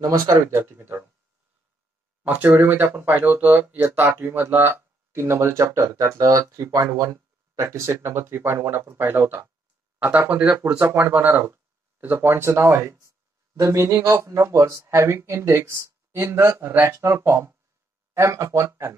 नमस्कार विद्यार्थी मित्रांनो. मागच्या व्हिडिओमध्ये आपण पाहिलं होतं इयत्ता 8वी मधला 3 नंबरचा चॅप्टर त्यातलं 3.1 प्रॅक्टिस सेट नंबर 3.1 आपण पाहिला होता. आता आपण त्याचा पुढचा पॉईंट बघणार आहोत. त्याचं पॉईंटचं नाव आहे the meaning of numbers having index in the rational form m/n.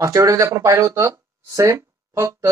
मागच्या व्हिडिओमध्ये आपण पाहिलं होतं सेम, फक्त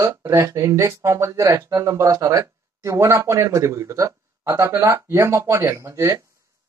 इंडेक्स फॉर्म मध्ये जे रॅशनल नंबर असणार आहेत ते 1/n मध्ये बघितलं होतं. आता आपल्याला m/n म्हणजे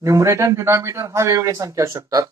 न्यूमरेटर आणि डिनॉमिनेटर हा वेगवेगळ्या संख्या असू शकतात.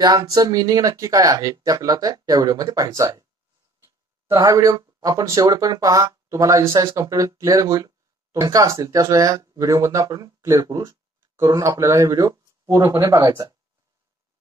त्यांचं मिनिंग नक्की काय आहे ते आपल्याला या व्हिडिओमध्ये पाहायचं आहे. तर हा व्हिडिओ आपण शेवटपर्यंत पहा. तुम्हाला एक्सरसाइज कम्प्लीट क्लिअर होईल. का असतील त्याशिवाय या व्हिडिओमधून आपण क्लिअर करून आपल्याला हे व्हिडिओ पूर्णपणे बघायचा आहे.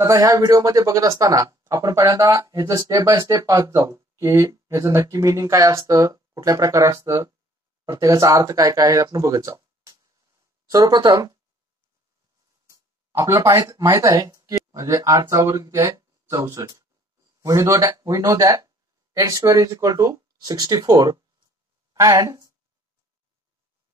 तर आता ह्या व्हिडिओमध्ये बघत असताना आपण पहिल्यांदा ह्याचं स्टेप बाय स्टेप पाहत जाऊ की ह्याचं नक्की मिनिंग काय असतं, कुठल्या प्रकारे असतं, प्रत्येकाचा अर्थ काय काय आपण बघत जाऊ. सर्वप्रथम आपल्याला माहित आहे की म्हणजे 8चा वर्ग किती आहे 64. We know that x² is equal to 64 and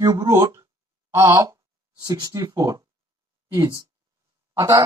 cube root of 64 is. आता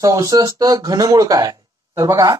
64 घनमूळ काय आहे तर बघा,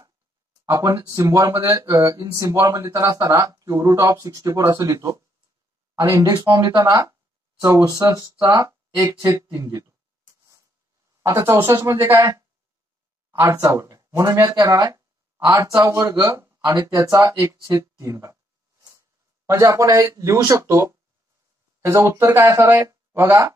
आपण इन सिम्बॉल मध्ये लिहिताना असताना क्यूब रूट ऑफ 64 असं लिहितो आणि इंडेक्स फॉर्म लिहिताना 64चा 1/3 घेतो. आता 64 म्हणजे काय 8चा वर्ग आहे, म्हणून मी यात करणार आहे 8चा वर्ग आणि त्याचा 1/3. म्हणजे आपण हे लिहू शकतो. ह्याचं उत्तर काय असणार आहे बघा,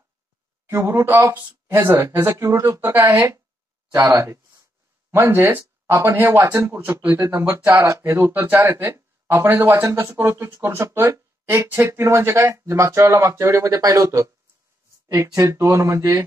क्यूब रूट ऑफ ह्याचं क्यूब रूट उत्तर काय आहे 4 आहे. म्हणजेच आपण हे वाचन करू शकतो. इथे नंबर 4 ह्याचं उत्तर 4 येते. आपण याचं वाचन कसं करू शकतोय 1/3 म्हणजे काय, जे मागच्या व्हिडिओमध्ये पाहिलं होतं 1/2 म्हणजे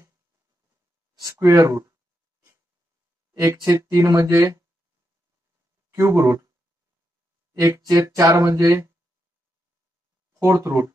स्क्वेअर रूट, 1/3 म्हणजे क्यूब रूट, 1/4 म्हणजे फोर्थ रूट.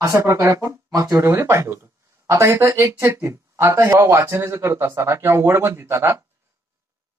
अशा प्रकारे आपण मागच्या व्हिडिओमध्ये पाहिलं होतं. आता इथं 1/3. आता हे वाचन करत असताना किंवा वर्ड मध्ये लिहिताना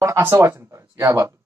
पण असं वाचन करायचं या बाजूला,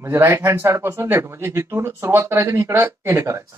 म्हणजे राईट हँड साइड पासून लेफ्ट, म्हणजे इथून सुरुवात करायची आणि इकडे एंड करायचं.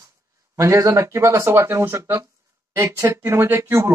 म्हणजे जर नक्की बघा कसं वाचन होऊ शकतं. 1/3 म्हणजे cube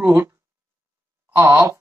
root of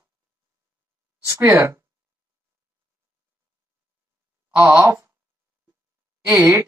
square of 8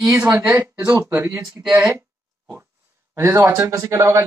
is, म्हणजे त्याचं उत्तर इज किती आहे 4. म्हणजे याचं वाचन कसं केलं बघा,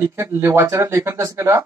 वाचन लेखन कसं केलं,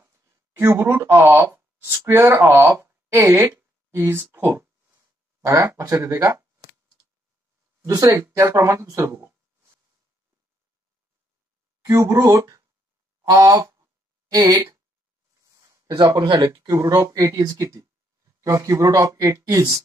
cube root of square of 8 is 4. बघा लक्षात येते का. दुसरे त्याचप्रमाणे दुसरं बघू. क्यूब रूट ऑफ 8, त्याचं आपण सांगितलं क्यूब रूट ऑफ 8 इज किती, किंवा cube root of 8 is.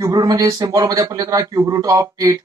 Cube root म्हणजे सिम्बॉल मध्ये आपण लिहिताना क्यूब रूट ऑफ 8,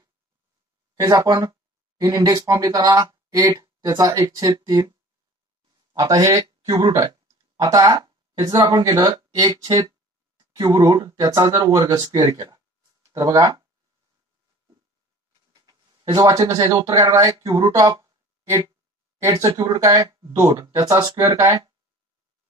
हेच आपण इन इंडेक्स फॉर्म लिहिताना 8 त्याचा 1/3. आता हे क्यूब रूट आहे. आता हे जर आपण केलं 1 क्यूब रूट त्याचा जर वर्ग स्क्वेअर केला तर बघा याचं वाचन कसं, याचं उत्तर काय आहे क्यूब रूट ऑफ 8चं क्यूब रूट काय 2, त्याचा स्क्वेअर काय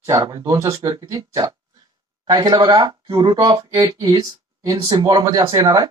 4, म्हणजे 2चा स्क्वेअर किती 4. काय केलं बघा, cube root of 8 is in symbol मध्ये असं येणार आहे,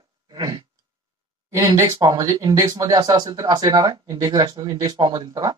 इन इंडेक्स फॉर्म म्हणजे इंडेक्स मध्ये असं असेल तर असं येणार आहे. रॅशनल इंडेक्स फॉर्म मध्ये लिहिताना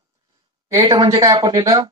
8 म्हणजे काय आपण लिहिलं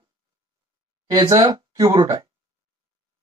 याचं क्यूब रूट आहे,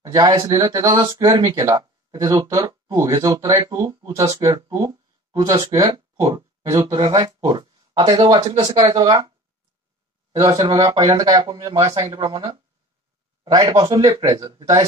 म्हणजे आहे असं लिहिलं. त्याचा जर स्क्वेअर मी केला तर त्याचं उत्तर 2. याचं उत्तर आहे 2, 2चा स्क्वेअर 2, 2चा स्क्वेअर 4, याचं उत्तर आहे 4. आता याचं वाचन कसं करायचं बघा, याचं वाचन बघा. पहिल्यांदा काय आपण मला सांगितल्याप्रमाणे राईट पासून लेफ्ट करायचं. इथं आहे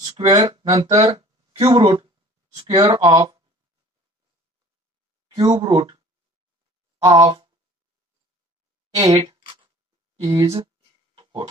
स्क्वेअर नंतर cube root, square of cube root of 8 is 4.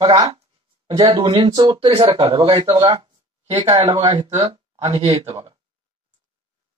बघा म्हणजे या दोन्हींचं उत्तर सारखं आलं बघा. इथं बघा हे काय आलं बघा इथं आणि हे इथं बघा,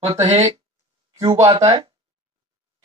फक्त हे क्यूब आत आहे,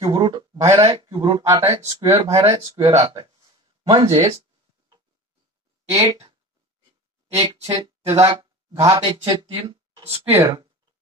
क्यूब रूट बाहेर आहे, क्यूब रूट आत आहे, स्क्वेअर बाहेर आहे, स्क्वेअर आत आहे. म्हणजेच 8 त्याचा घात 1/3 स्क्वेअर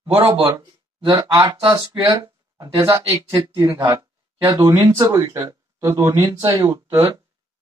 बरोबर जर 8चा स्क्वेअर आणि त्याचा 1/3 घात, या दोन्हींचं बघितलं तर दोन्हींचं हे उत्तर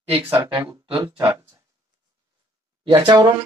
एकसारखं आहे, उत्तर 4 आहे. याच्यावरून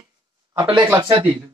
आपल्याला एक लक्षात येईल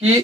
की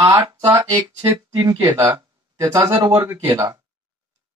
8चा 1/3 केला, त्याचा जर वर्ग केला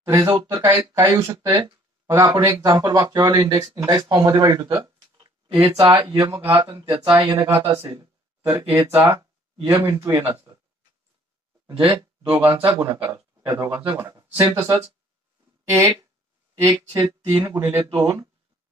तर ह्याचं उत्तर काय काय येऊ शकतंय? बघा, आपण एक एक्झाम्पल मागच्या वेळेला इंडेक्स फॉर्म मध्ये बघितलं होतं. ए चा यम घात आणि त्याचा एन घात असेल तर ए चा यम इंटू एन असतं, म्हणजे दोघांचा गुणाकार असतो, त्या दोघांचा गुणाकार. सेम तसंच 8 1/3 गुणिले 2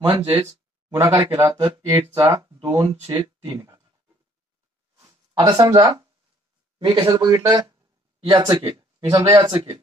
म्हणजेच गुणाकार केला तर 8चा 2/3 घात. आता समजा मी कशात बघितलं, याचं केलं. मी समजा याचं केलं,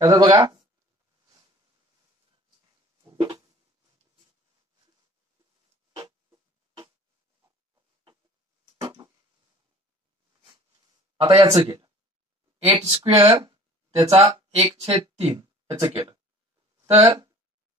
त्याचं बघा आता याचं केलं 8 स्क्वेअर त्याचा 1/3 याचं केलं तर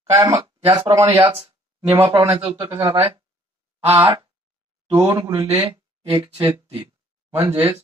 काय, मग याचप्रमाणे याच नियमाप्रमाणे याचं उत्तर कसं येणार आहे? 8 2 गुणिले 1/3 म्हणजेच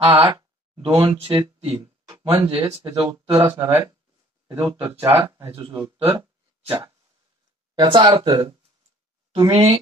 8 2/3 म्हणजेच ह्याचं उत्तर असणार आहे, ह्याचं उत्तर 4, ह्याचं उत्तर 4. याचा अर्थ तुम्ही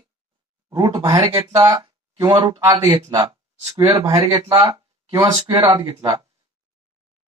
रूट बाहेर घेतला किंवा रूट आत घेतला, स्क्वेअर बाहेर घेतला किंवा स्क्वेअर आत घेतला,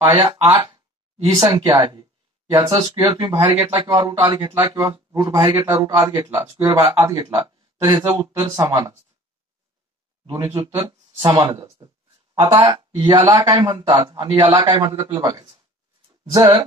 पाया 8 ही संख्या आहे, याचा स्क्वेअर तुम्ही बाहेर घेतला किंवा रूट आत घेतला किंवा रूट बाहेर घेतला रूट आत घेतला स्क्वेअर आत घेतला तर ह्याचं उत्तर समान असतं, दोन्हीचं उत्तर समानच असतं. आता याला काय म्हणतात आणि याला काय म्हणतात आपल्याला बघायचं. जर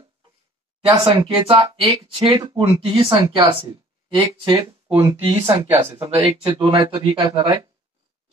त्या संख्येचा 1/छेद कोणतीही संख्या असेल, 1/छेद कोणतीही संख्या असेल, समजा 1/2 आहे तर ही काय असणार आहे?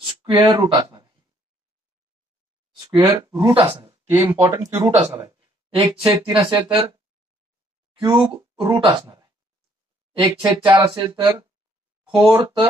स्क्वेअर रूट असणार आहे, स्क्वेअर रूट असणार, ते इम्पॉर्टंट की रूट असणार आहे. 1/3 असेल तर क्यूब रूट असणार आहे, 1/4 असेल तर फोर्थ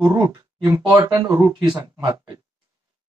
रूट, इम्पॉर्टंट रूट ही संख्या.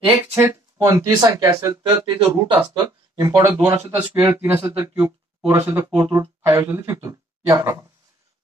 1/छेद कोणतीही संख्या असेल तर ते जे रूट असतं इम्पॉर्टंट, 2 असेल तर स्क्वेअर, 3 असेल तर क्यूब, 4 असेल तर फोर्थ रूट, 5 असेल तर फिफ्थ रूट, याप्रमाणे.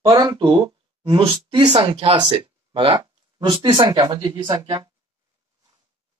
परंतु नुसती संख्या असेल, बघा नुसती संख्या म्हणजे ही संख्या,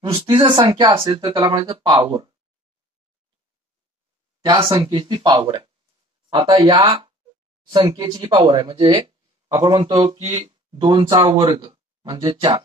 नुसती जर संख्या असेल तर त्याला म्हणायचं पॉवर, त्या संख्येची पॉवर आहे. आता या संख्येची ही पॉवर आहे, म्हणजे आपण म्हणतो की 2चा वर्ग म्हणजे 4,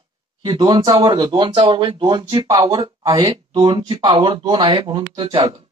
ही 2चा वर्ग म्हणजे 2ची पॉवर आहे, 2ची पॉवर 2 आहे म्हणून तर 4 झालं,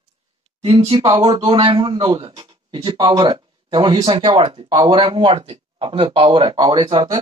3ची पॉवर 2 आहे म्हणून 9 झाले, हिची पॉवर आहे त्यामुळे ही संख्या वाढते, पॉवर आहे म्हणून वाढते. आपण पॉवर आहे, पॉवर याचा अर्थ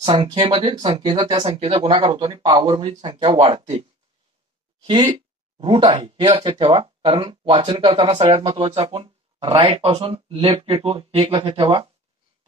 संख्येमध्ये संख्येचा त्या संख्येचा गुणाकार होतो आणि पॉवर म्हणजे संख्या वाढते. ही रूट आहे हे लक्षात ठेवा, कारण वाचन करताना सगळ्यात महत्वाचं आपण राईट पासून लेफ्ट येतो हे एक लक्षात ठेवा.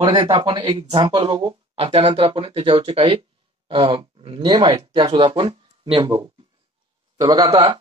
परत एकदा आपण एक एक्झाम्पल बघू आणि त्यानंतर आपण त्याच्यावरचे काही नियम आहेत त्या सुद्धा आपण नियम बघू. तर बघा आता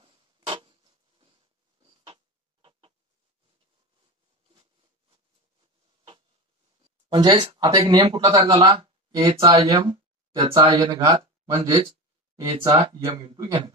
म्हणजेच आता एक नियम कुठला तयार झाला, ए चा यम त्याचा एन घात म्हणजेच ए चा यम इंटू एन घात.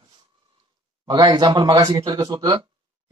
बघा एक्झाम्पल मगाशी घेतलं कसं होतं,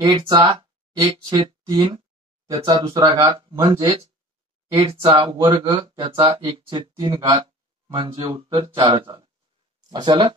8चा 1/3 त्याचा दुसरा घात म्हणजेच 8चा वर्ग त्याचा 1/3 घात म्हणजे उत्तर 4 आलं. अशाला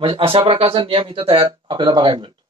म्हणजे अशा प्रकारचा नियम इथं तयार आपल्याला बघायला मिळतो.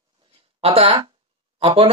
आता आपण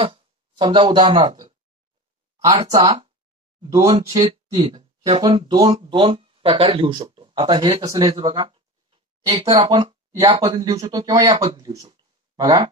समजा उदाहरणार्थ 8चा 2/3 हे आपण दोन प्रकारे लिहू शकतो. आता हे कसं लिहायचं बघा, एक तर आपण या पद्धतीने लिहू शकतो किंवा या पद्धतीने लिहू शकतो. बघा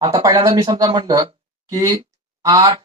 आता पहिल्यांदा मी समजा म्हणलं की 8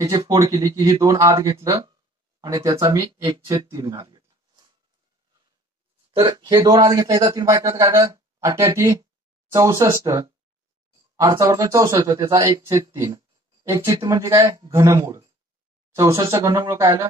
ह्याची फोड केली की ही 2 आत घेतलं आणि त्याचा मी 1/3 घात घेतला, तर हे 2 आत घेतलं, याचा 3 बाहेर करत काय 8 64, 8चा वर्ग 64 त्याचा 1/3, 1/3 म्हणजे काय घनमूळ, 64 घनमूळ काय आलं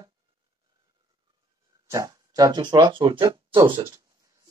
4, 4 × 16 16 64.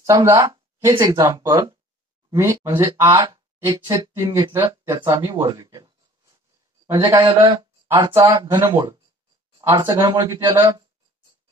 समजा हेच एक्झाम्पल मी म्हणजे 8 1/3 घेतलं त्याचा मी वर्ग केला, म्हणजे काय झालं 8चा घनमूळ, 8चं घनमूळ किती आलं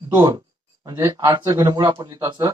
2, म्हणजे 8चं घनमूळ आपण लिहितो असं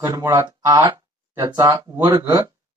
घनमुळात 8 त्याचा वर्ग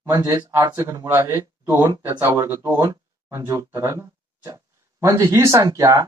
म्हणजेच 8चं घनमूळ आहे 2 त्याचा वर्ग 2 म्हणजे उत्तर आलं 4. म्हणजे ही संख्या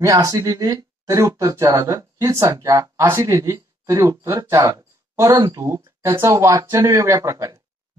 मी अशी लिहिली तरी उत्तर 4 आलं, हीच संख्या अशी लिहिली तरी उत्तर 4 आलं, परंतु त्याचं वाचन वेगवेगळ्या प्रकारे,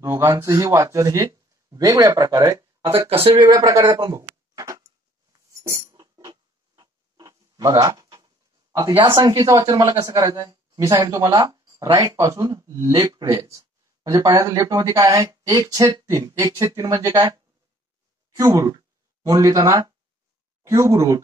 दोघांचंही वाचन हे वेगवेगळ्या प्रकारे. आता कसं वेगवेगळ्या प्रकारे आपण बघू. बघा आता या संख्येचं वाचन मला कसं करायचं आहे, मी सांगितलं तुम्हाला राईट पासून लेफ्ट कडे यायचं. म्हणजे पहिल्यांदा लेफ्ट मध्ये काय आहे 1/3, 1/3 म्हणजे काय क्यूब रूट म्हणून लिहिताना क्यूब रूट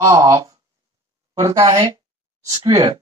ऑफ परत काय आहे square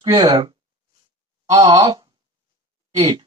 square of 8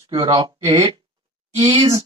square of 8 is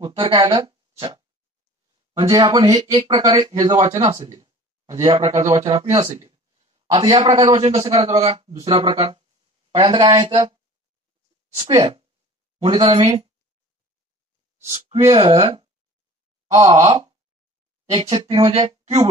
उत्तर काय आलं 4. म्हणजे आपण हे एक प्रकारे हे जर वाचन असेल म्हणजे या प्रकारचं वाचन आपण असेल. आता या प्रकारचं वाचन कसं करायचं बघा. दुसरा प्रकार पहिल्यांदा काय आहे तर स्क्वेअर म्हणून मी स्क्वेअर ऑफ 1/3 म्हणजे क्यूब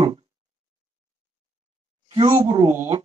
रूट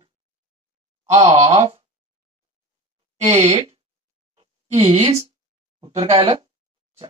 ऑफ 8 इज उत्तर काय आलं 4.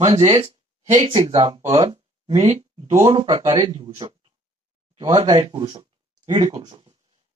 म्हणजेच हेच एक्झाम्पल मी 2 प्रकारे लिहू शकतो किंवा रीड करू शकतो.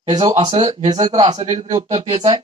हे जर असं लिहिलं तरी उत्तर तेच आहे.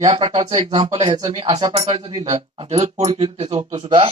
या प्रकारचं एक्झाम्पल आहे ह्याचं मी अशा प्रकारे जर लिहिलं आणि त्याचं फोड केलं त्याचं उत्तर सुद्धा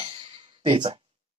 तेच आहे.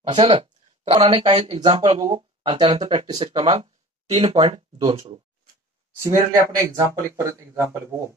अशाला तर आपण काही एक्झाम्पल बघू आणि त्यानंतर प्रॅक्टिस सेट क्रमांक 3.2 सोडू. सिमिलरली आपण परत एक्झाम्पल बघू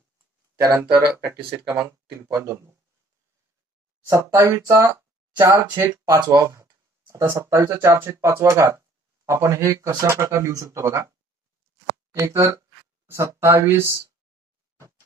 त्यानंतर प्रॅक्टिस सेट क्रमांक 3.2 बघू. 27चा 4/5 घात. आता 27चा 4/5 घात आपण हे कशा प्रकारे लिहू शकतो बघा. एक तर 27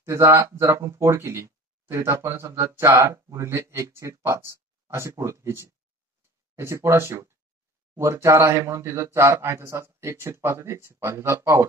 त्याचा जर आपण फोड केली तर इथं आपण समजा 4 गुणिले 1/5 अशी फोड होती. याची फोड अशी होती. वर 4 आहे म्हणून त्याचा 4 आहे तसाच 1/5 याचा पावर.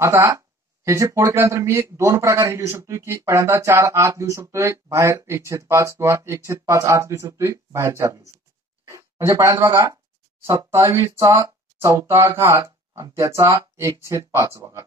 आता ह्याची फोड केल्यानंतर मी 2 प्रकार हे लिहू शकतो की पहिल्यांदा 4 आत लिहू शकतोय बाहेर 1/5 किंवा 1/5 आत लिहू शकतोय बाहेर 4 लिहू शकतो. म्हणजे पहिल्यांदा बघा 27चा 4था घात आणि त्याचा 1/5 घात.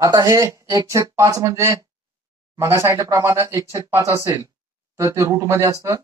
आता हे 1/5 म्हणजे मग सांगितल्याप्रमाणे 1/5 असेल तर ते रूट मध्ये असतं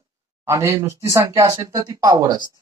आणि नुसती संख्या असेल तर ती पॉवर असते.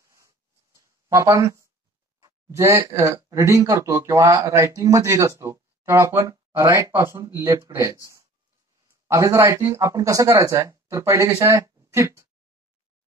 मग आपण जे रीडिंग करतो किंवा रायटिंग मध्ये लिहित असतो तेव्हा आपण राईट पासून लेफ्ट कडे यायचं. आता जर रायटिंग आपण कसं करायचं आहे तर पहिले कशा आहे फिफ्थ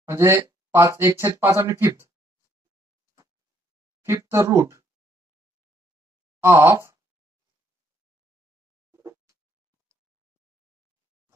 म्हणजे 1/5 आणि fifth root of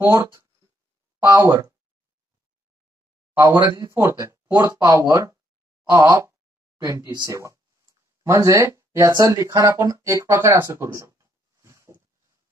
4th power आहे 4th पॉवर ऑफ 27. म्हणजे याचं लिखाण आपण एक प्रकारे असं करू शकतो.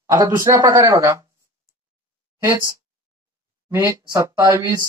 आता दुसऱ्या प्रकारे बघा हेच मी 27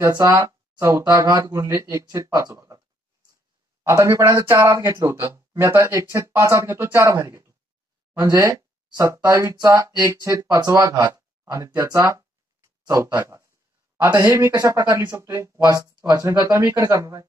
त्याचा 4था घात गुणिले 1/5 घात. आता मी पहिल्यांदा 4 आत घेतलं होतं मी आता 1/5 आत घेतो 4 बाहेर घेतो म्हणजे 27चा 1/5 घात आणि त्याचा 4था घात. आता हे मी कशा प्रकारे लिहू शकतोय वाचन करताना मी इकडे करणार आहे.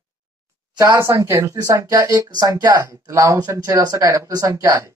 4 संख्या आहे नुसती संख्या एक संख्या आहे त्याला अंश आणि छेद असं काय नाही फक्त संख्या आहे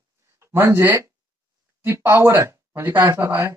म्हणजे ती पॉवर आहे. म्हणजे काय असणार आहे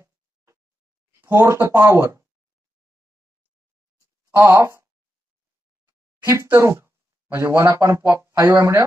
4th power of 5th route म्हणजे 1/5 आहे म्हणजे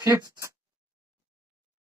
5th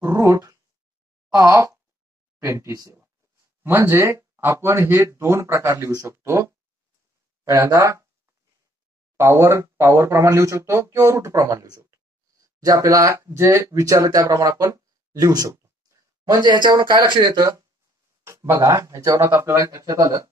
रूट ऑफ 27. म्हणजे आपण हे 2 प्रकार लिहू शकतो. पहिल्यांदा पॉवर प्रमाण लिहू शकतो किंवा रूट प्रमाण लिहू शकतो. जे आपल्याला जे विचारलं त्याप्रमाणे आपण लिहू शकतो. म्हणजे ह्याच्यावरून काय लक्षात येतं बघा ह्याच्यावर आता आपल्याला लक्षात आलं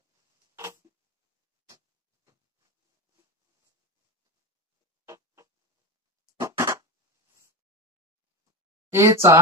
ए चा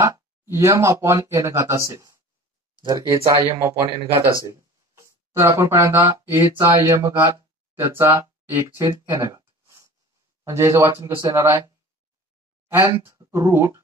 m/n घात असेल जर ए चा m/n घात असेल तर आपण पहिल्यांदा ए चा m घात त्याचा 1/n घात म्हणजे याचं वाचन कसं येणार आहे nth root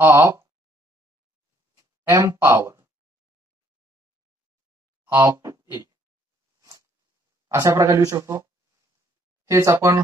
of m power of a अशा प्रकारे लिहू शकतो. हेच आपण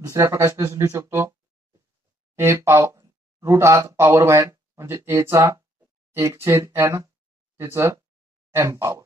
दुसऱ्या प्रकारे लिहू शकतो. हे रूट आत पॉवर बाहेर म्हणजे ए चा 1/n त्याचं m पॉवर.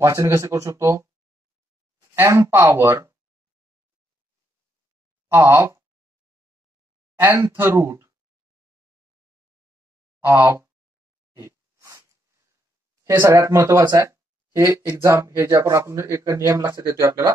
वाचन कसं करू शकतो m power of nth root of a. हे सगळ्यात महत्वाचं आहे. हे जे आपण एक नियम लक्षात येतोय आपल्याला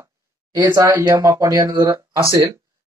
ए चा m/n जर असेल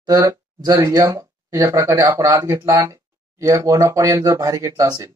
तर जर m ह्याच्या प्रकारे आपण आत घेतला आणि 1/n जर बाहेर घेतला असेल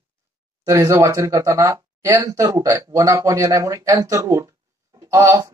तर ह्याचं वाचन करताना nth रूट आहे 1/n आहे म्हणून nth रूट ऑफ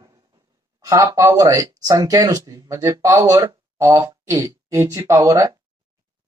हा पॉवर आहे, संख्या आहे नुसती, म्हणजे पॉवर ऑफ ए ची पॉवर आहे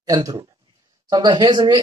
nth रूट. समजा हे सगळे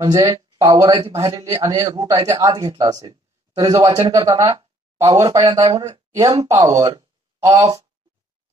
म्हणजे पॉवर आहे ती बाहेर लिहिली आणि रूट आहे ते आत घेतला असेल, तर याचं वाचन करताना पॉवर पहिल्यांदा आहे म्हणून m power of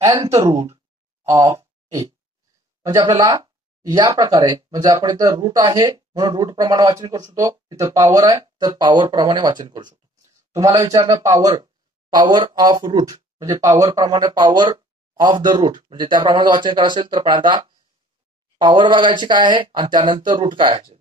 nth root of a. म्हणजे आपल्याला या प्रकारे, म्हणजे आपण इथं रूट आहे म्हणून रूट प्रमाणे वाचन करू शकतो, इथं पॉवर आहे तर पॉवर प्रमाणे वाचन करू शकतो. तुम्हाला विचारलं पॉवर ऑफ रूट म्हणजे पॉवर प्रमाणे पॉवर ऑफ द रूट म्हणजे त्याप्रमाणे वाचन करायचं असेल तर पहिल्यांदा पॉवर बघायची काय आहे आणि त्यानंतर रूट काय आहे.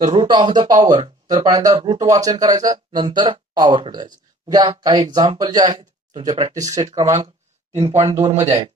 तर रूट ऑफ द पॉवर तर पहिल्यांदा रूट वाचन करायचं, नंतर पॉवर कडे जायचं. उद्या काही एक्झाम्पल जे आहेत तुमच्या प्रॅक्टिस सेट क्रमांक 3.2 मध्ये आहेत.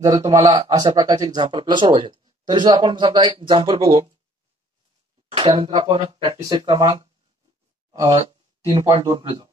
जर तुम्हाला अशा प्रकारचे एक्झाम्पल आपल्याला सोडवायचे तरी सुद्धा आपण समजा एक एक्झाम्पल बघू, त्यानंतर आपण प्रॅक्टिस सेट क्रमांक 3.2 कडे जाऊ.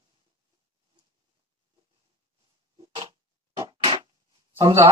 समजा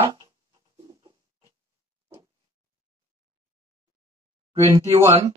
21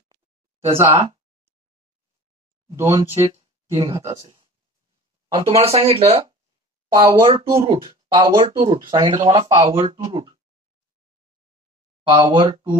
त्याचा 2/3 असेल आणि तुम्हाला सांगितलं पॉवर टू रूट सांगितलं तुम्हाला पॉवर टू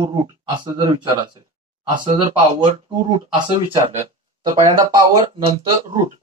रूट असं जर विचारलं असेल, असं जर पॉवर टू रूट असं विचारलं तर पहिल्यांदा पॉवर नंतर रूट.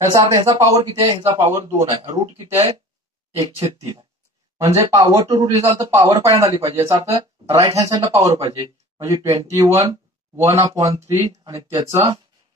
याचा अर्थ ह्याचा पॉवर किती आहे, ह्याचा पॉवर 2 आहे, रूट किती आहे 1/3 आहे. म्हणजे पॉवर टू रूट याचा अर्थ पॉवर पहिल्यांदा आली पाहिजे, याचा अर्थ राईट हँड साईडला पॉवर पाहिजे, म्हणजे 21 1/3 आणि त्याचा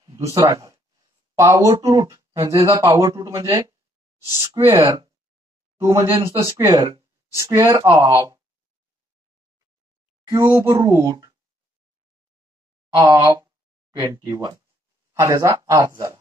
दुसरा घात. पॉवर टू रूट म्हणजे पॉवर टू रूट म्हणजे स्क्वेअर, टू म्हणजे नुसतं square of cube root of 21 हा त्याचा अर्थ झाला.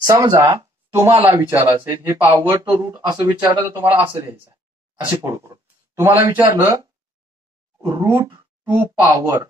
समजा तुम्हाला विचारलं असेल हे पॉवर टू रूट असं विचारलं तर तुम्हाला असं लिहायचं, अशी फोड करून. तुम्हाला विचारलं रूट टू पॉवर,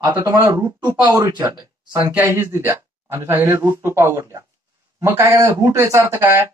आता तुम्हाला रूट टू पॉवर विचारलंय, संख्या हीच दिल्या आणि सांगितले रूट टू पॉवर लिहा. मग काय रूट याचा अर्थ काय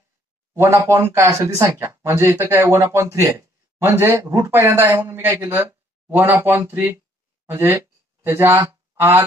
1 काय असेल ती संख्या, म्हणजे इथं काय 1/3 आहे, म्हणजे रूट पहिल्यांदा आहे म्हणून मी काय केलं 1/3 म्हणजे त्याच्या आत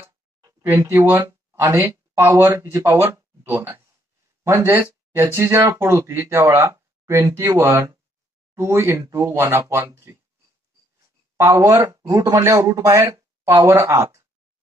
21 आणि पॉवर हिची पॉवर 2 आहे. म्हणजेच याची जेव्हा फोड होती त्यावेळा 21 2 × 1/3 पॉवर रूट म्हणल्यावर रूट बाहेर पॉवर आत.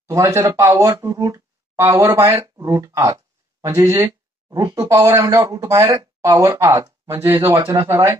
तुम्हाला विचारलं पॉवर टू रूट, पॉवर बाहेर रूट आत, म्हणजे जे रूट टू पॉवर आहे म्हणल्यावर रूट बाहेर पॉवर आत, म्हणजे याचं वाचन असणार आहे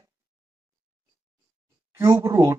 cube root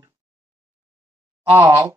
of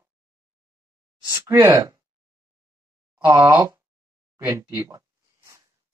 square of 21.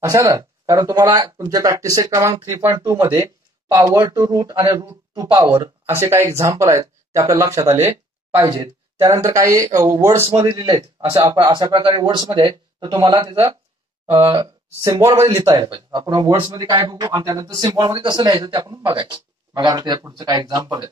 अशा ना, कारण तुम्हाला तुमच्या प्रॅक्टिस सेट क्रमांक 3.2 मध्ये पॉवर टू रूट आणि रूट टू पॉवर असे काही एक्झाम्पल आहेत ते आपल्याला लक्षात आले पाहिजेत. त्यानंतर काही वर्ड्स मध्ये लिहिले आहेत, अशा प्रकारे वर्ड्स मध्ये आहेत तर तुम्हाला त्याचं सिम्बॉल मध्ये लिहिता यायला पाहिजे. आपण वर्ड्स मध्ये काय बघू आणि त्यानंतर सिम्बॉल मध्ये कसं लिहायचं ते आपण बघायचं. मग आता त्या पुढचं काय एक्झाम्पल आहे,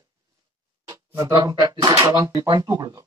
नंतर आपण प्रॅक्टिस सेट क्रमांक 3.2 कडे जाऊ.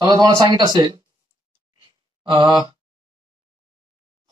समजा तुम्हाला सांगितलं असेल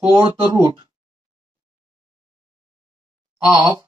fourth root of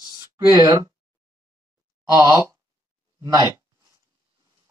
square of 9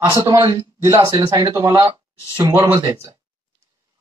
असं तुम्हाला दिलं असेल, सांगितलं तुम्हाला सिम्बॉल मध्ये द्यायचं आहे.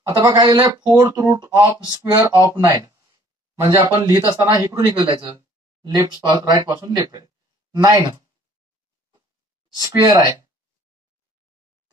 आता बघा काय लिहिलंय fourth root of square of 9, म्हणजे आपण लिहित असताना इकडून इकडे जायचं, लेफ्ट राईट पासून लेफ्ट. 9 स्क्वेअर आहे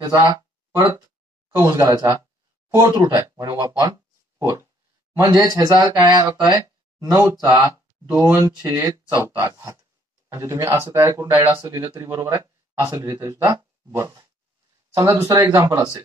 त्याचा परत कंस घालायचा, फोर्थ रूट आहे म्हणून आपण 4, म्हणजेच ह्याचा काय अर्थ आहे 9चा 2/4 घात. म्हणजे तुम्ही असं तयार करून डायरेक्ट असं लिहिलं तरी बरोबर आहे, असं लिहिलं तरी सुद्धा बरोबर आहे. समजा दुसरं एक्झाम्पल असेल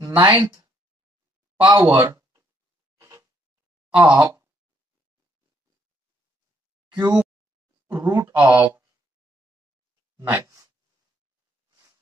9th power of cube root of 9.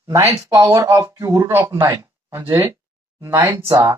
9th power of cube root of 9 म्हणजे 9चा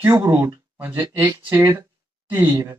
क्यूब रूट म्हणजे 1/3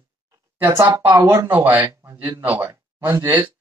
त्याचा पॉवर 9 आहे म्हणजे 9 आहे, म्हणजेच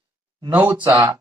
9चा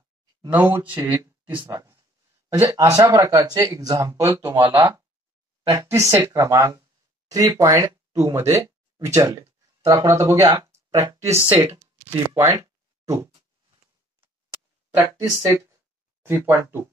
9/3. म्हणजे अशा प्रकारचे एक्झाम्पल तुम्हाला प्रॅक्टिस सेट क्रमांक 3.2 मध्ये विचारले. तर आपण आता बघूया प्रॅक्टिस सेट 3.2. प्रॅक्टिस सेट 3.2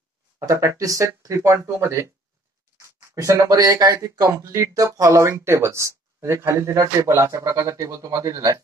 आता प्रॅक्टिस सेट 3.2 मध्ये क्वेश्चन नंबर 1 आहे ती कम्प्लीट द फॉलोइंग टेबल्स. म्हणजे खाली दिलेला टेबल, अशा प्रकारचा टेबल तुम्हाला दिलेला आहे,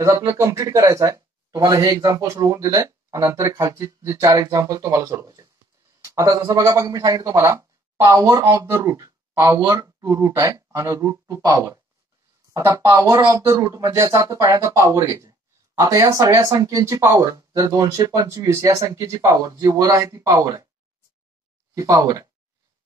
त्याचा आपल्याला कम्प्लीट करायचा आहे. तुम्हाला हे एक्झाम्पल सोडवून दिलंय आणि नंतर खालची जे 4 एक्झाम्पल तुम्हाला सोडवायचे. आता जसं बघा मी सांगितलं तुम्हाला power of the root, power to root आहे आणि रूट टू पॉवर. आता पॉवर ऑफ द रूट म्हणजे याचा अर्थ पहिल्यांदा पॉवर घ्यायचे. आता या सगळ्या संख्येची पॉवर जर 225 या संख्येची पॉवर जी वर आहे ती पॉवर आहे, ती पॉवर आहे.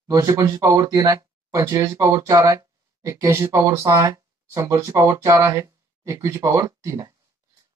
225 पॉवर 3 आहे, 45 ची पॉवर 4 आहे, 81 ची पॉवर 6 आहे, 100 ची पॉवर 4 आहे, 21 ची पॉवर 3 आहे.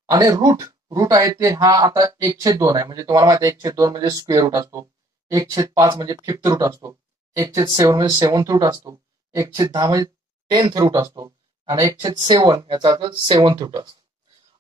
आणि रूट आहे ते हा आता 1/2 आहे. म्हणजे तुम्हाला माहिती आहे 1/2 म्हणजे स्क्वेअर रूट असतो, 1/5 म्हणजे फिफ्थ रूट असतो, 1/7 म्हणजे सेव्हन्थ रूट असतो, 1/10 म्हणजे 10th रूट असतो आणि 1/7 याचा अर्थ 7th रूट असतो.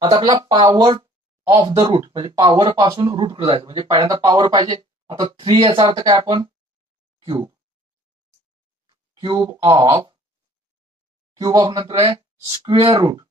आता आपल्याला पॉवर ऑफ द रूट म्हणजे पॉवर पासून रूट कडे जायचं. म्हणजे पहिल्यांदा पॉवर पाहिजे. आता 3 याचा अर्थ काय, आपण क्यूब, क्यूब ऑफ नंतर आहे square root,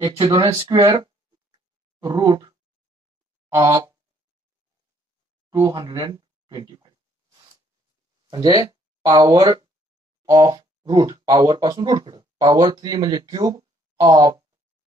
1/2 square root of 225. म्हणजे पॉवर ऑफ रूट, पॉवर पासून रूट कडे. पॉवर 3 म्हणजे क्यूब ऑफ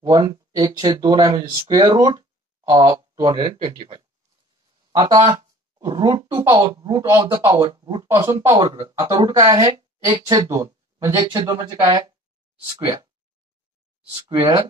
1/2 आहे म्हणजे स्क्वेअर रूट ऑफ 225. आता root to power, root of the power, root पासून पॉवर कडे. आता रूट काय आहे 1/2 म्हणजे 1/2 म्हणजे काय, square, square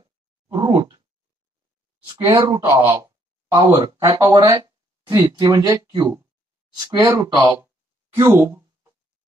root of power, काय पॉवर आहे 3 म्हणजे cube, square root of cube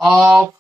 of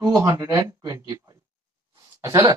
225. अच्छा,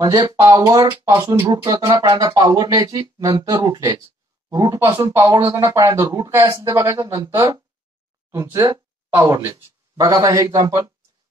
म्हणजे पॉवर पासून रूट करताना पहिल्यांदा पॉवर लिहायची, नंतर रूट लिहायची. रूट पासून पॉवर करताना पहिल्यांदा रूट काय असेल ते बघायचं, नंतर तुमचे पॉवर लिहायची. बघा आता हे एक्झाम्पल,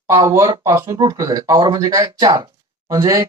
पॉवर पासून रूट करायचं. पॉवर म्हणजे काय 4, म्हणजे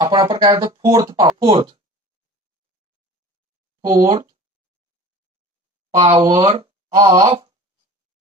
आपण काय होतं फोर्थ पॉवर ऑफ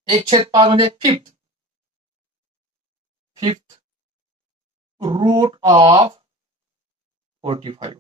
1/5 म्हणजे फिफ्थ रूट ऑफ 45.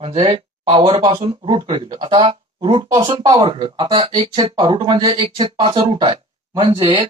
म्हणजे पॉवर पासून रूट कडे गेलं. आता रूट पासून पॉवर कडे. आता 1/5 रूट म्हणजे 1/5 रूट आहे, म्हणजे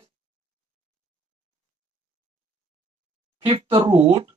fifth root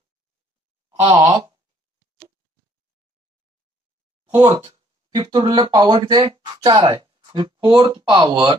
of fourth. Fifth रूटला पॉवर किती 4 आहे, फोर्थ पॉवर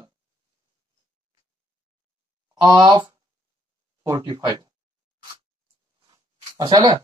ऑफ 45. अशाला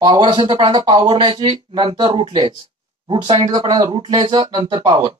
पॉवर असेल तर पहिल्यांदा पॉवर लिहायची, नंतर रूट लिहायचं. रूट सांगितलं तर पहिल्यांदा रूट लिहायचं, नंतर पॉवर.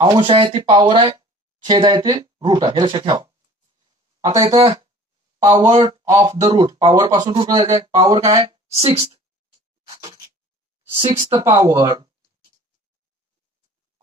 अंश आहे ती पॉवर आहे, छेद आहे ते रूट आहे, हे लक्षात ठेवा. आता इथं power of the root, power पासून रूट करायचं. पॉवर काय sixth power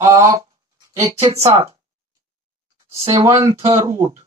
of 1/7 seventh root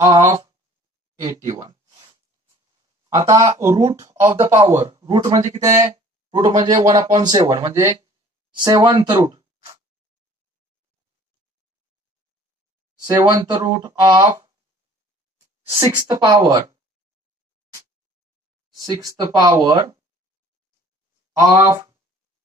of 81. आता root of the power, root म्हणजे किती आहे, रूट म्हणजे 1/7 म्हणजे seventh root of sixth power of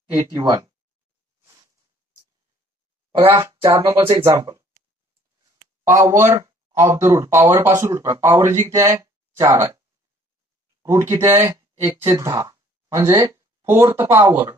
81. बघा 4 नंबरचं example, power of the root, power पासून रूट, पॉवर जी किती आहे 4 आहे, रूट किती आहे 1/10 म्हणजे fourth power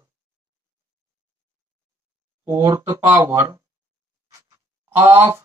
of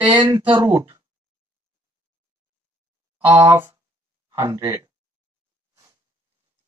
10th root of 100.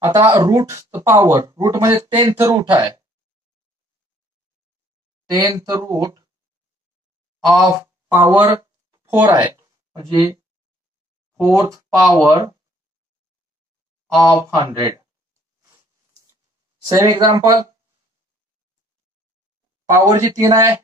आता रूट पॉवर, रूट म्हणजे 10th रूट आहे, 10th रूट ऑफ पॉवर 4 आहे म्हणजे fourth power of 100. Same example, power जी 3 आहे,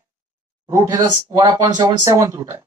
रूट हे 1/7 सेवन्थ रूट आहे,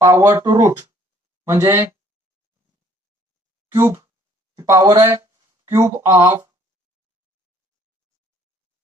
पॉवर टू रूट म्हणजे क्यूब, पॉवर आहे cube of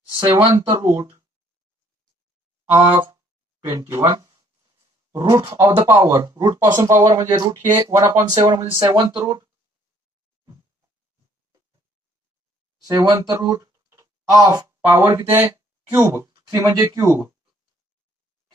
7th root of 21. Root of the power, root पासून पॉवर म्हणजे रूट हे 1/7 म्हणजे सेवन्थ रूट ऑफ पॉवर किती आहे क्यूब, 3 म्हणजे क्यूब,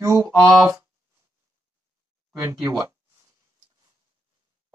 क्यूब ऑफ 21.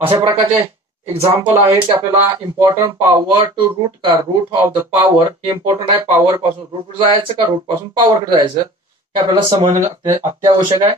अशा प्रकारचे एक्झाम्पल आहे ते आपल्याला इम्पॉर्टंट पॉवर टू रूट का रूट ऑफ द पॉवर हे इम्पॉर्टंट आहे. पॉवर पासून रूट जायचं का रूट पासून पॉवरकडे जायचं हे आपल्याला समजणं अत्यावश्यक आहे.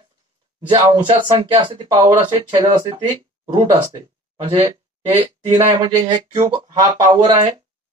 जे अंशात संख्या असते ती पॉवर असते, छेदात असते ती रूट असते. म्हणजे हे 3 आहे म्हणजे हे क्यूब हा पॉवर आहे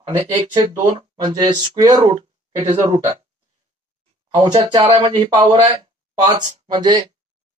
आणि 1/2 म्हणजे स्क्वेअर रूट हे त्याचं रूट आहे. अंशात 4 आहे म्हणजे ही पॉवर आहे, 5 म्हणजे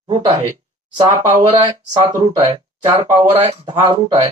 रूट आहे, 6 पॉवर आहे 7 रूट आहे, 4 पॉवर आहे 10 रूट आहे,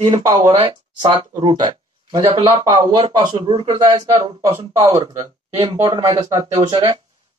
3 पॉवर आहे 7 रूट आहे. म्हणजे आपल्याला पॉवर पासून रूटकडे जायचं का रूट पासून पॉवरकडे हे इम्पॉर्टंट माहिती असणं अत्यावश्यक आहे.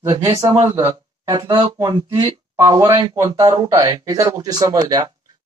जर हे समजलं त्यातलं कोणती पॉवर आहे कोणता रूट आहे हे जर गोष्टी समजल्या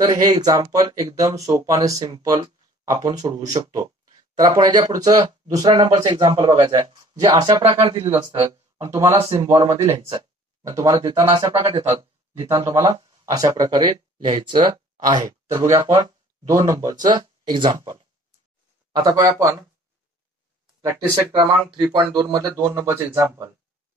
तर हे एक्झाम्पल एकदम सोपं आणि सिंपल आपण सोडवू शकतो. तर आपण याच्या पुढचं दुसऱ्या नंबरचं एक्झाम्पल बघायचं आहे, जे अशा प्रकारे दिलेलं असतं आणि तुम्हाला सिम्बॉल मध्ये लिहायचं आहे. तुम्हाला देताना अशा प्रकारे देतात, लिहिताना तुम्हाला अशा प्रकारे लिहायचं आहे. तर बघूया आपण 2 नंबरचं एक्झाम्पल. आता बघा आपण प्रॅक्टिस सेट क्रमांक 3.2 मधले 2 नंबरचे example.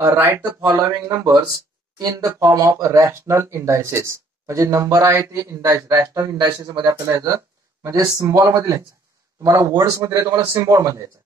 Write the following numbers in the form of rational indices. म्हणजे नंबर आहे ते इंडायस रॅशनल इंडायसेस मध्ये आपल्याला यायचं म्हणजे सिम्बॉल मध्ये लिहायचं. तुम्हाला वर्ड्स मध्ये तुम्हाला सिम्बॉल मध्ये लिहायचं.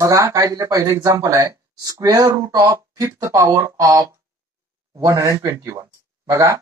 बघा काय लिहिलं, पहिलं एक्झाम्पल आहे square root of 5th power of 121. बघा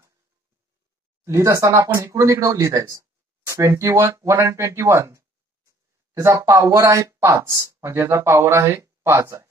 लिहित असताना आपण इकडून इकडे लिहित आहे 121 त्याचा पॉवर आहे 5 म्हणजे याचा पॉवर आहे 5 आहे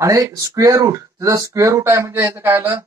आणि स्क्वेअर रूट त्याचं स्क्वेअर रूट आहे म्हणजे याचं काय आलं,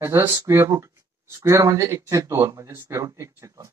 याचं स्क्वेअर रूट स्क्वेअर म्हणजे 1/2 म्हणजे स्क्वेअर रूट 1/2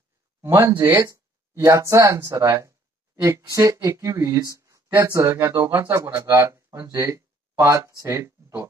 म्हणजेच याचा आन्सर आहे 121 त्याचं या दोघांचा गुणाकार म्हणजे 5/2.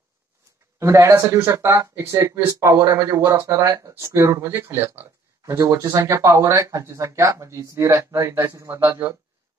तुम्ही डायरेक्ट असं लिहू शकता 121 पॉवर आहे म्हणजे वर असणार आहे, स्क्वेअर रूट म्हणजे खाली असणार आहे. म्हणजे वरची संख्या पॉवर आहे, खालची संख्या म्हणजे इथली रॅशनल इंडायसेस मधला जो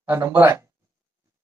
नंबर आहे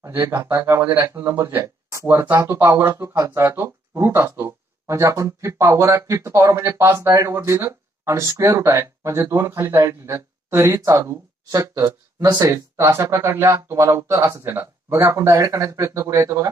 म्हणजे घातांकामध्ये रॅशनल नंबर जे आहे वरचा तो पॉवर असतो, खालचा तो रूट असतो. म्हणजे आपण पॉवर आहे 5th पॉवर म्हणजे 5 डायरेक्ट वर लिहिलं आणि स्क्वेअर रूट आहे म्हणजे 2 खाली डायरेक्ट लिहिलं तरी चालू शकतं. नसेल तर अशा प्रकारल्या तुम्हाला उत्तर असंच येणार. बघा आपण डायरेक्ट करण्याचा प्रयत्न करूया. इथं बघा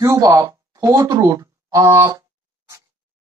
cube of 4th route of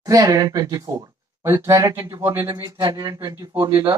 324 म्हणजे 324 लिहिलं मी, 324 लिहिलं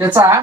त्याचा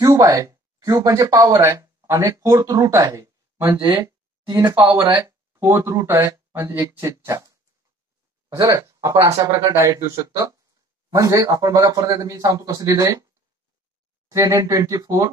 क्यूब आहे, क्यूब म्हणजे पॉवर आहे आणि 4th रूट आहे म्हणजे 3 पॉवर आहे, 4th रूट आहे म्हणजे 1/4. बरोबर आपण अशा प्रकारे डायरेक्ट लिहू शकतो. म्हणजे आपण बघा परत मी सांगतो कसं लिहिलंय 324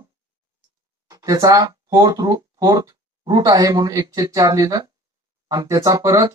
त्याचा 4th रूट आहे म्हणून 1/4 लिहिलं आणि त्याचा परत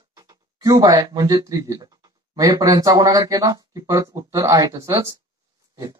क्यूब आहे म्हणजे 3 लिहिलं. मग हे पर्यंतचा गुणाकार केला की परत उत्तर आहे तसंच येतं.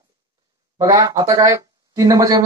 बघा आता काय 3 नंबरचे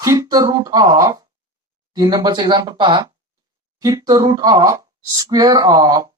5th रूट ऑफ 3 नंबरचे एक्झाम्पल पहा 5th route of square of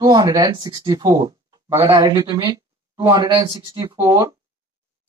264. बघा डायरेक्टली तुम्ही 264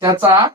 त्याचा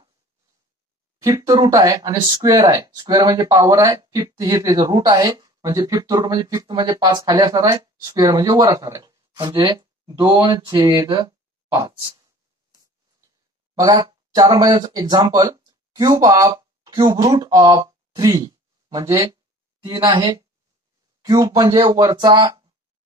5th रूट आहे आणि स्क्वेअर आहे, स्क्वेअर म्हणजे पॉवर आहे, 5th हे त्याचं रूट आहे म्हणजे 5th रूट म्हणजे 5th म्हणजे 5 खाली असणार आहे, स्क्वेअर म्हणजे वर असणार आहे म्हणजे 2/5. बघा 4 number example cube root of 3 म्हणजे 3 आहे, क्यूब म्हणजे वरचा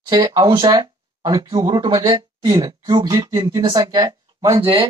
अंश आहे आणि क्यूब रूट म्हणजे 3. क्यूब ही 3 संख्या आहे म्हणजे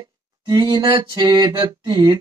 3/3.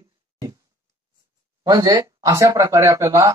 म्हणजे अशा प्रकारे आपल्याला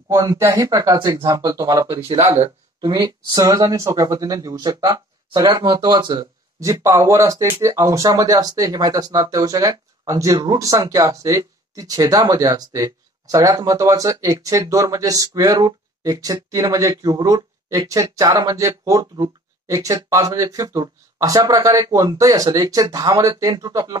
कोणत्याही प्रकारचं एक्झाम्पल तुम्हाला परीक्षेला आलं तुम्ही सहज आणि सोप्या पद्धतीने लिहू शकता. सगळ्यात महत्वाचं जी पॉवर असते ते अंशामध्ये असते हे माहित असणं अत्यावश्यक आहे आणि जी रूट संख्या असते ती छेदामध्ये असते. सगळ्यात महत्वाचं 1/2 म्हणजे स्क्वेअर रूट, 1/3 म्हणजे क्यूब रूट, 1/4 म्हणजे 4th रूट, 1/5 म्हणजे 5th रूट. अशा प्रकारे कोणतंही असेल 1/10 मध्ये 10th रूट आपल्याला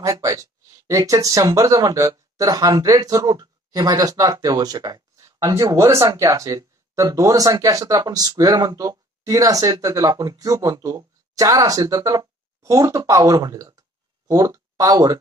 माहित पाहिजे. 1/100 जर म्हणलं तर 100th रूट हे माहित असणं अत्यावश्यक आहे. आणि जी वर संख्या असेल तर 2 संख्या असेल तर आपण स्क्वेअर म्हणतो, 3 असेल तर त्याला आपण क्यूब म्हणतो, 4 असेल तर त्याला 4th पॉवर म्हणले जातं. 4th पॉवर,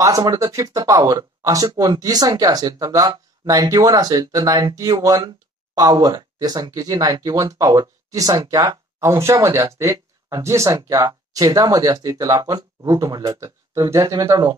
5 म्हणलं तर 5th पॉवर. अशी कोणतीही संख्या असेल समजा 91 असेल तर 91 पॉवर आहे, त्या संख्येची 91 पॉवर ती संख्या अंशामध्ये असते आणि जी संख्या छेदामध्ये असते त्याला आपण रूट म्हणलं जातं. तर विद्यार्थी मित्रांनो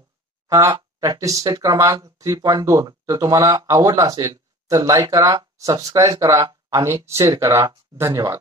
हा प्रॅक्टिस सेट क्रमांक 3.2 जर तुम्हाला आवडला असेल तर लाईक करा, सबस्क्राईब करा आणि शेअर करा. धन्यवाद.